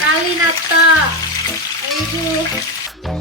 난리 났다. 아이고,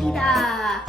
이다.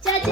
짜잔.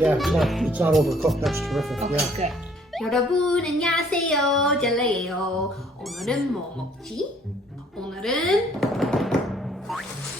Yeah, it's not overcooked. That's terrific. Yeah. good. 여러분 안녕하세요. 젤라예요. 오늘은 뭐 먹지? 오늘은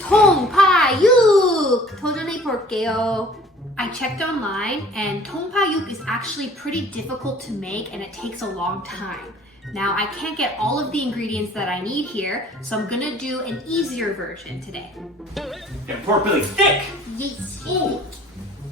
동파육 도전해 볼게요. I checked online and 동파육 is actually pretty difficult to make and it takes a long time. Now I can't get all of the ingredients that I need here, so I'm gonna do an easier version today. And pork belly stick! Yes.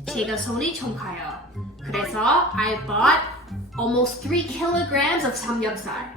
제가 손이 좀 가요. 그래서 I bought almost 3 kilograms of samgyeopsal.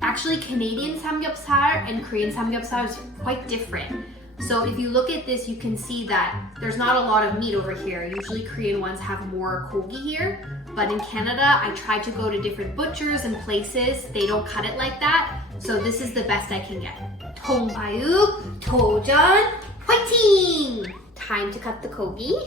Actually, Canadian samgyeopsal and Korean samgyeopsal is quite different. So if you look at this, you can see that there's not a lot of meat over here. Usually Korean ones have more kogi here. But in Canada, I tried to go to different butchers and places. They don't cut it like that. So this is the best I can get. 동파육 도전 화이팅! Time to cut the kogi.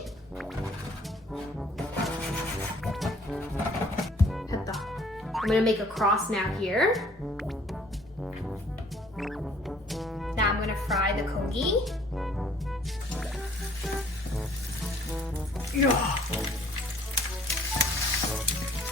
됐다. I'm gonna make a cross now here. Now I'm gonna fry the kogi. Yeah.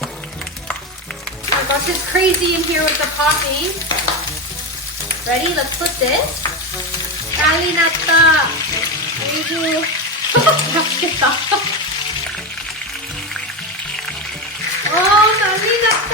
Oh my gosh, it's crazy in here with the popping. Ready? Let's flip this. 난리 났다. 아이고. 맛있겠다. 난리 났다.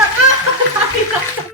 난리 났다.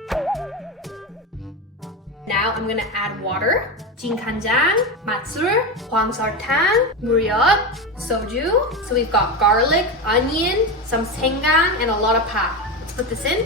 Now I'm gonna add water, 진간장, 맛술, 황설탕, 무엇, soju. So we've got garlic, onion, some 생강, and a lot of pap. Let's put this in.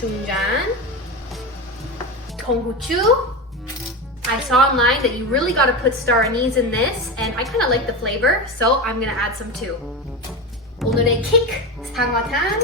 중장, 통후추. I saw online that you really gotta put star anise in this, and I kinda like the flavor, so I'm gonna add some too. 오늘의 kick, 상화탕.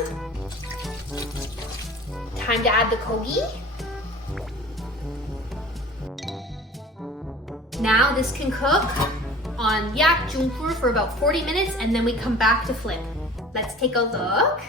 Time to add the kogi. Now this can cook on 약 중불 for about 40 minutes, and then we come back to flip. Let's take a look.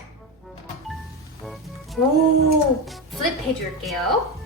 오, flip 해줄게요.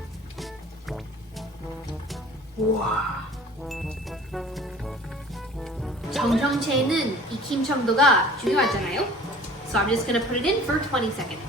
우와. 정성체는 익힘 정도가 중요하잖아요. So I'm just gonna put it in for 20 seconds.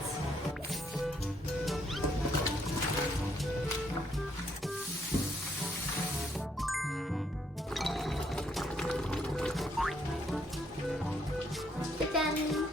짜잔.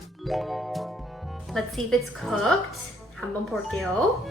Let's see if it's cooked. 한번 볼게요.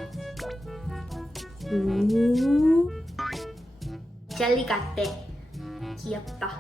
젤리 같대. 귀엽다.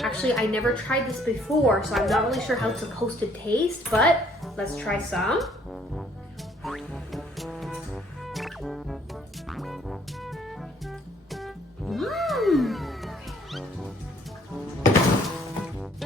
Actually, I never tried this before, so I'm not really sure how it's supposed to taste, but let's try some.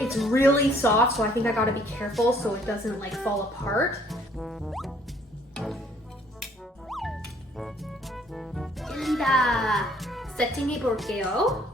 It's really soft, so I think I gotta be careful so it doesn't like fall apart. 젤리다. 세팅해 볼게요.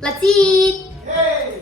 Let's eat. Hey.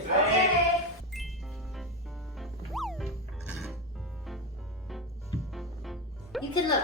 You can look.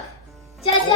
짜잔.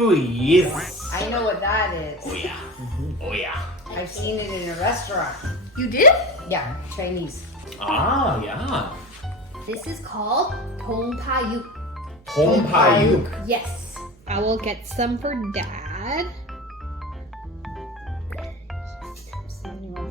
Oh, yes! I know what that is. Oh, yeah. Oh, yeah. I've seen it in a restaurant. You did? Yeah, Chinese. Ah, yeah. This is called 동파육. 동파육. Yes. I will get some for Dad.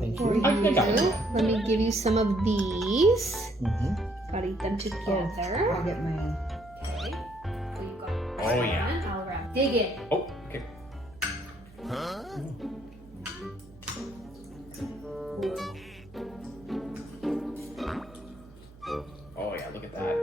Thank For you. you. Let me give you some of these. Gotta eat them together. I'll get mine. Okay. So you got Oh, yeah. one. I'll grab. Dig it. Oh, okay. Oh, yeah, look at that.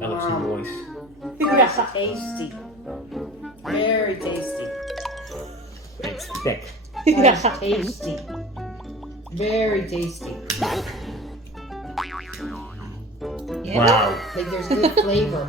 That looks moist. That's tasty. Very tasty. It's thick. That's tasty. Very tasty. Yeah. Wow. Like there's good flavor.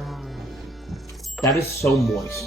That is so moist.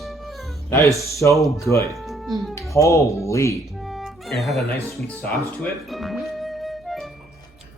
That is so good. Holy. And it has a nice sweet sauce to it.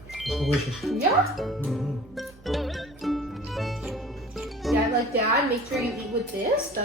It's delicious. Yeah. Yeah, like that. Make sure you eat with this.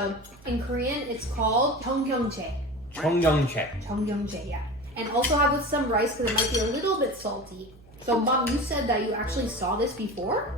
In Korean, it's called 청경채. 청경채. 청경채, yeah. And also have with some rice because it might be a little bit salty. So, Mom, you said that you actually saw this before?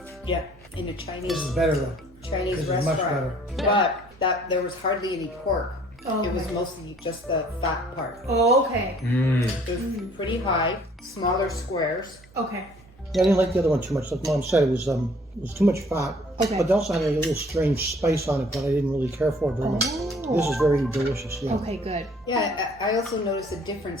Yeah, in a This Chinese is better though. Chinese This is much restaurant. better. But that there was hardly any pork. Oh, It was okay. mostly just the fat part. Oh, okay. It was pretty high, smaller squares. Okay. Yeah, I didn't like the other one too much. Like Mom said, it was too much fat. Okay. But they also had a little strange spice on it that I didn't really care for very much. This is very delicious. Yeah. Okay, good. Yeah, I also noticed a different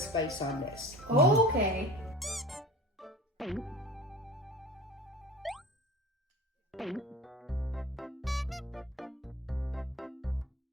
spice on this. Oh, okay.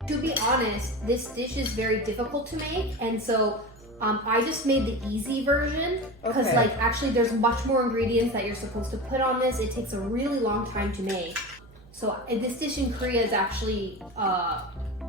To be honest, this dish is very difficult to make, and so I just made the easy version because, Okay. like, actually, there's much more ingredients that you're supposed to put on this. It takes a really long time to make. So this dish in Korea is actually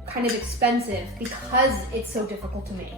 kind of expensive because it's so difficult to make.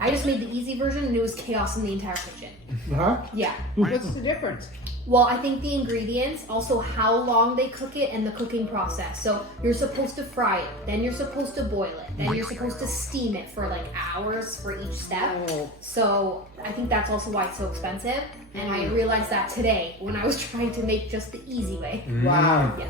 I just made the easy version, and it was chaos in the entire kitchen. Uh-huh. Yeah. What's the difference? Well, I think the ingredients, also how long they cook it, and the cooking process. So you're supposed to fry it, then you're supposed to boil it, then you're supposed to steam it for like hours for each step. Oh. So I think that's also why it's so expensive. And I realized that today when I was trying to make just the easy way. Wow. Yeah.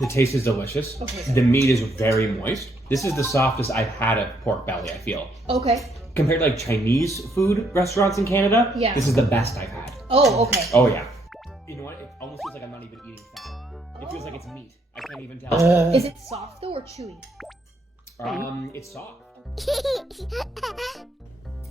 The taste is delicious. Okay. The meat is very moist. This is the softest I've had a pork belly, I feel. Okay. Compared to like Chinese food restaurants in Canada, Yeah. this is the best I've had. Oh, okay. Oh yeah. You know what? It almost feels like I'm not even eating fat. It feels like it's meat. I can't even tell. Is it soft though or chewy? It's soft.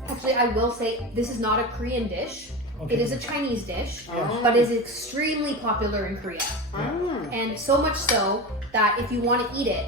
Actually, I will say this is not a Korean dish. Okay. It is a Chinese dish, Oh. but is extremely popular in Korea. And so much so that if you want to eat it,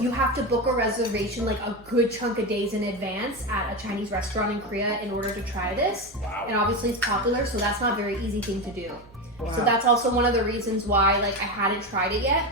you have to book a reservation like a good chunk of days in advance at a Chinese restaurant in Korea in order to try this. Wow. And obviously it's popular, so that's not a very easy thing to do. So Wow. that's also one of the reasons why like I hadn't tried it yet.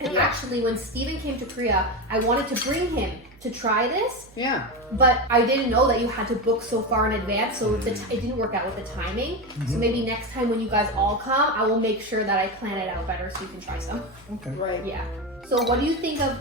And Yeah. actually when Steven came to Korea, I wanted to bring him to try this, Yeah. but I didn't know that you had to book so far in advance, so it didn't work out with the timing. So maybe next time when you guys all come, I will make sure that I plan it out better so you can try some. Okay. Right. Yeah. So what do you think of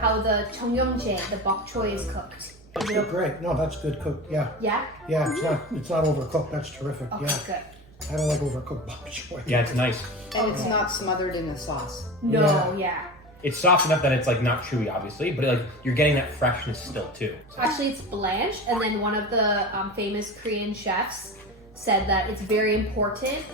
how the 청경채, the bok choy, is cooked? That's good, great. No, that's good cooked. Yeah. Yeah? Yeah, it's not overcooked. That's terrific. Okay, Yeah. good. I don't like overcooked bok choy. Yeah, it's nice. And it's not smothered in a sauce. No, yeah. It's soft enough that it's like not chewy, obviously, but like you're getting that freshness still too. Actually, it's blanched, and then one of the famous Korean chefs said that it's very important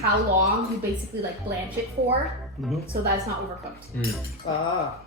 how long you basically like blanch it for, so that it's not overcooked. Ah.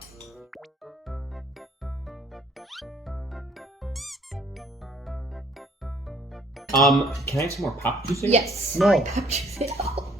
Can I have some more pop juice? Yes. No. 봐주세요.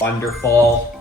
Wonderful.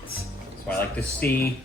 That's what I like to see.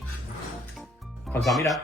감사합니다.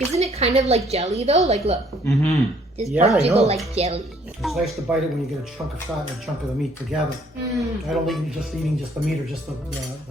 Isn't it kind of like jelly though? Like, look. Mm-hmm. This Yeah, I jiggle know. like jelly. It's nice to bite it when you get a chunk of fat and a chunk of the meat together. I don't like just eating just the meat or just the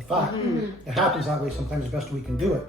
fat. It happens that way sometimes, the best we can do it.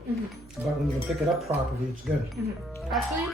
But when you can pick it up properly, it's good. Actually,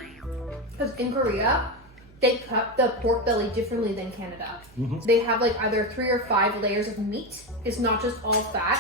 because in Korea, they cut the pork belly differently than Canada. They have like either 3 or 5 layers of meat. It's not just all fat.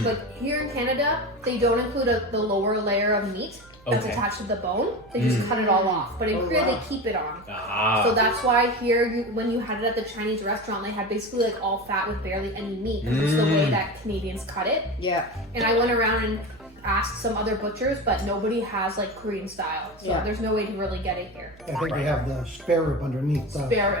Like here in Canada, they don't include the lower layer of meat that's Okay. attached to the bone. They just cut it all off. But in Oh, Korea, wow. they keep it on. Ah. So that's why here, when you had it at the Chinese restaurant, they had basically like all fat with barely any meat. Because it's the way that Canadians cut it. Yeah. And I went around and asked some other butchers, but nobody has like Korean style. So Yeah. there's no way to really get it here. I think they have the spare rib underneath the, Spare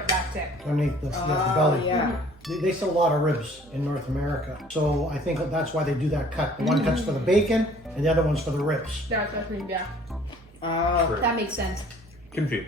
it, that's it. underneath the Oh, belly. yeah. They sell a lot of ribs in North America. So I think that's why they do that cut. The one cuts for the bacon and the other one's for the ribs. That's definitely, yeah. Oh. True. That makes sense. Kimchi.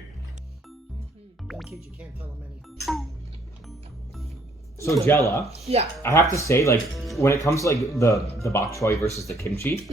Young kids, you can't tell them anything. So Jella, Yeah. I have to say, like, when it comes to like the bok choy versus the kimchi,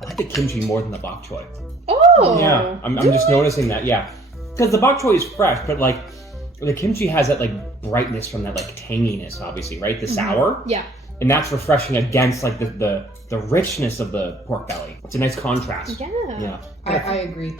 I like the kimchi more than the bok choy. Oh! Yeah, I'm just noticing that. Yeah, because the bok choy is fresh, but like the kimchi has that like brightness from that like tanginess, obviously, right? The sour. Yeah. And that's refreshing against like the richness of the pork belly. It's a nice contrast. Yeah. Yeah. I agree.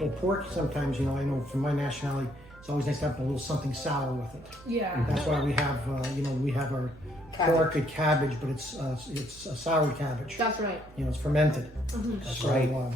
Well, pork sometimes, you know, I know from my nationality, it's always nice to have a little something sour with it. Yeah. That's why we have, you know, we have our pork and cabbage, but it's a sour cabbage. That's right. You know, it's fermented. That's So, right.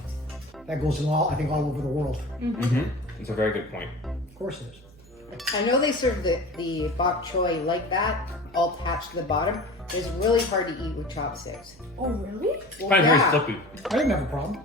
that goes in all, I think, all over the world. Mm-hmm. It's a very good point. Of course it is. I know they serve the bok choy like that, all attached to the bottom. It's really hard to eat with chopsticks. Oh, really? Well, Kind of yeah. very slippy. I didn't have a problem.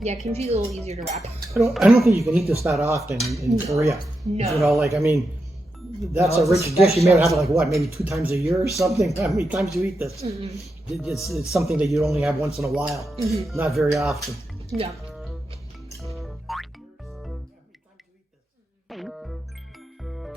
Yeah, kimchi's a little easier to wrap. I don't think you can eat this that often in Korea. No. You know, like, I mean, that's No, a it's rich a dish. You may special- have it like what, maybe 2 times a year or something. How many times do you eat this? It's something that you only have once in a while, not very often. Yeah.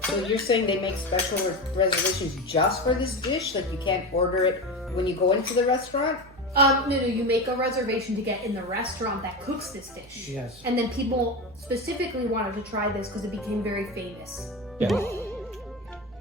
So you're saying they make special reservations just for this dish? Like you can't order it when you go into the restaurant? No, you make a reservation to get in the restaurant that cooks this dish. Yes. And then people specifically wanted to try this because it became very famous. Yeah.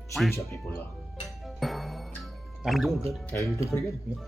진짜 people. I'm doing good. Yeah, you're doing pretty good. Yep.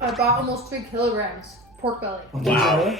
I bought almost 3 kilograms pork belly. Wow.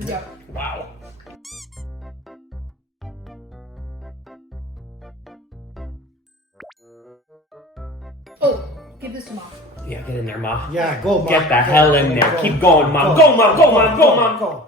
Yeah. Wow. Oh, give this to mom. Yeah, get in there, Ma. Yeah, go, Mom. Get the Go, hell in go, there. go, Keep going, Mom. Go, Mom. Go, Mom. Go, Mom. Go.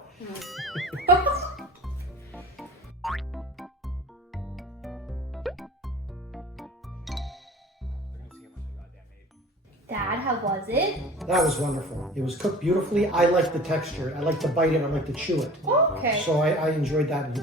Dad, how was it? That was wonderful. It was cooked beautifully. I like the texture. I like to bite it. I like to chew it. Okay. So I enjoyed that. The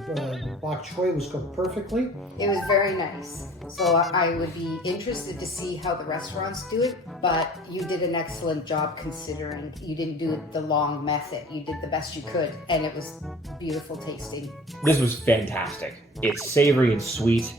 bok choy was cooked perfectly. It was very nice. So I would be interested to see how the restaurants do it, but you did an excellent job considering you didn't do it the long method. You did the best you could, and it was beautiful tasting. This was fantastic. It's savory and sweet.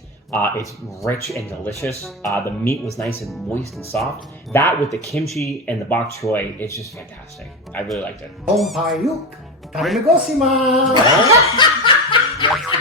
It's rich and delicious. The meat was nice and moist and soft. That with the kimchi and the bok choy, it's just fantastic. I really liked it. 동파육을 가리고시마.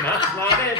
That's not it.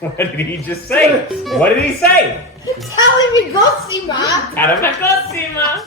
What did he just say? What did he say? Salimigosima! Karamekosima.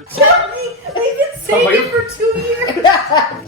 We've been saying it for 2 years.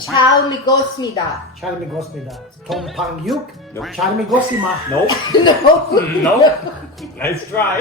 Chalmigosmida. 잘미고습니다. 동파육 잘미고시마. Nope. No. Nope. Nice try.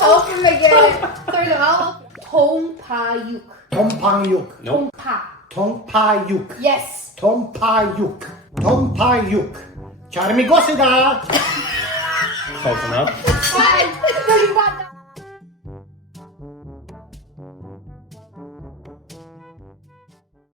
Open again. Turn it off. 동파육. 동파육. Nope. 동파육. Yes. 동파육. 동파육. 잘미고시다. Close enough. No, you got that.